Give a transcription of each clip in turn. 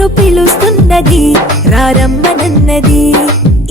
నిన్ను పిలుస్తున్నది రారమ్మనన్నది.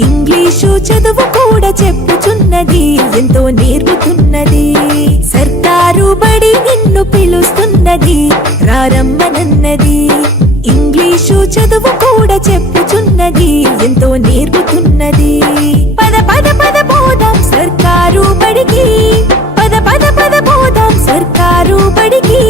ఇంగ్లీషు చదువు కూడా చెప్పుచున్నది, ఎంతో నేర్పుతున్నది. సర్కారు బడి నిన్ను పిలుస్తున్నది రారమ్మనన్నది. ఇంగ్లీషు చదువు కూడా చెప్పుచున్నది, ఎంతో నేర్పుతున్నది. పద పద పద పోదాం సర్కారు బడికి, పద పద పద పోదాం సర్కారు బడికి.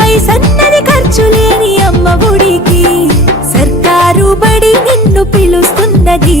పైసన్నది ఖర్చు లేని అమ్మ ఒడికి. సర్కారు బడి నిన్ను పిలుస్తున్నది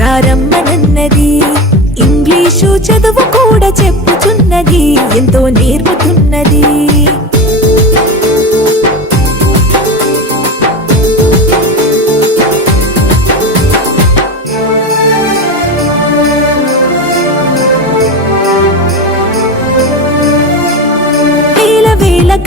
రారమ్మనన్నది. ఇంగ్లీషు చదువు కూడా చెప్పుచున్నది, ఎంతో నేర్పుతున్నది.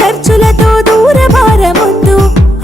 ఖర్చులతో దూర భారమొద్దు,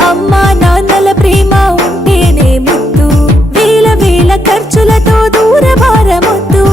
అమ్మా నాన్నల ప్రేమ ఉంటేనే ముద్దు. వేల వేల ఖర్చులతో దూర భారమొద్దు,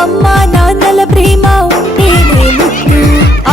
అమ్మా నాన్నల ప్రేమ ఉంటేనే ముద్దు.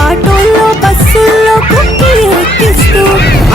ఆటోల్లో బస్సుల్లో కుక్కి ఎక్కిస్తూ,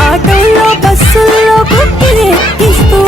ఆటోల్లో బస్సుల్లో కుక్కి ఎక్కిస్తూ,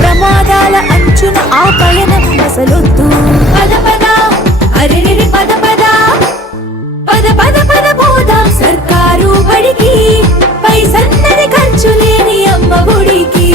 ప్రమాదాల అంచున ఆ పయనం అసలొద్దు. పద పద అరెరెరి పద పద, పద పద పద పోదాం సర్కారు బడికి. పైసన్నది ఖర్చు లేని అమ్మ ఒడికి.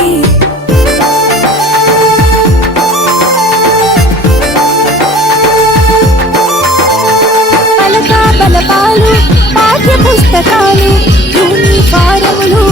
పలకా బలపాలు పాఠ్య పుస్తకాలు, యూనిఫారములు,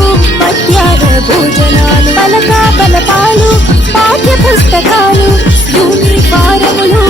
మధ్యాహ్న భోజనాలు. పలకా బలపాలు పాఠ్య పుస్తకాలు, యూనిఫారములు,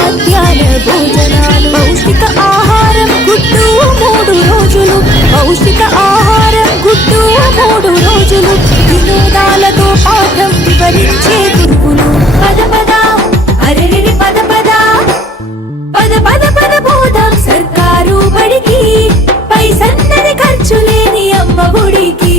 మధ్యాహ్న భోజనాలు. పౌష్టిక ఆహారం గుడ్డు 3 రోజులు, పౌష్టిక ఆహారం గుడ్డు 3 రోజులు. వినోదాలతో పాఠం వివరించే గురువులు. పద పద అరెరెరి పద పద, పద పద పద పోదాం సర్కారు బడికి. పైసన్నది ఖర్చు లేని అమ్మ ఒడికి.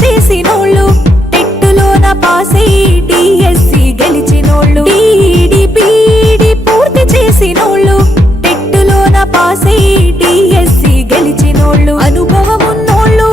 చేసినోళ్ళు టెట్టులోన పాసై డిఎస్సి గెలిచినోళ్ళు. డిడిపిడి పూర్తి చేసినోళ్ళు టెట్టులోన పాసై డిఎస్సి గెలిచినోళ్ళు. అనుభవమున్నోళ్ళు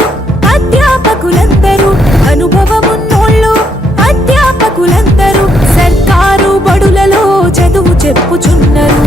అధ్యాపకులందరూ, అనుభవమున్నోళ్ళు అధ్యాపకులందరూ సర్కారు బడులలో చదువు చెప్పుచున్నారు.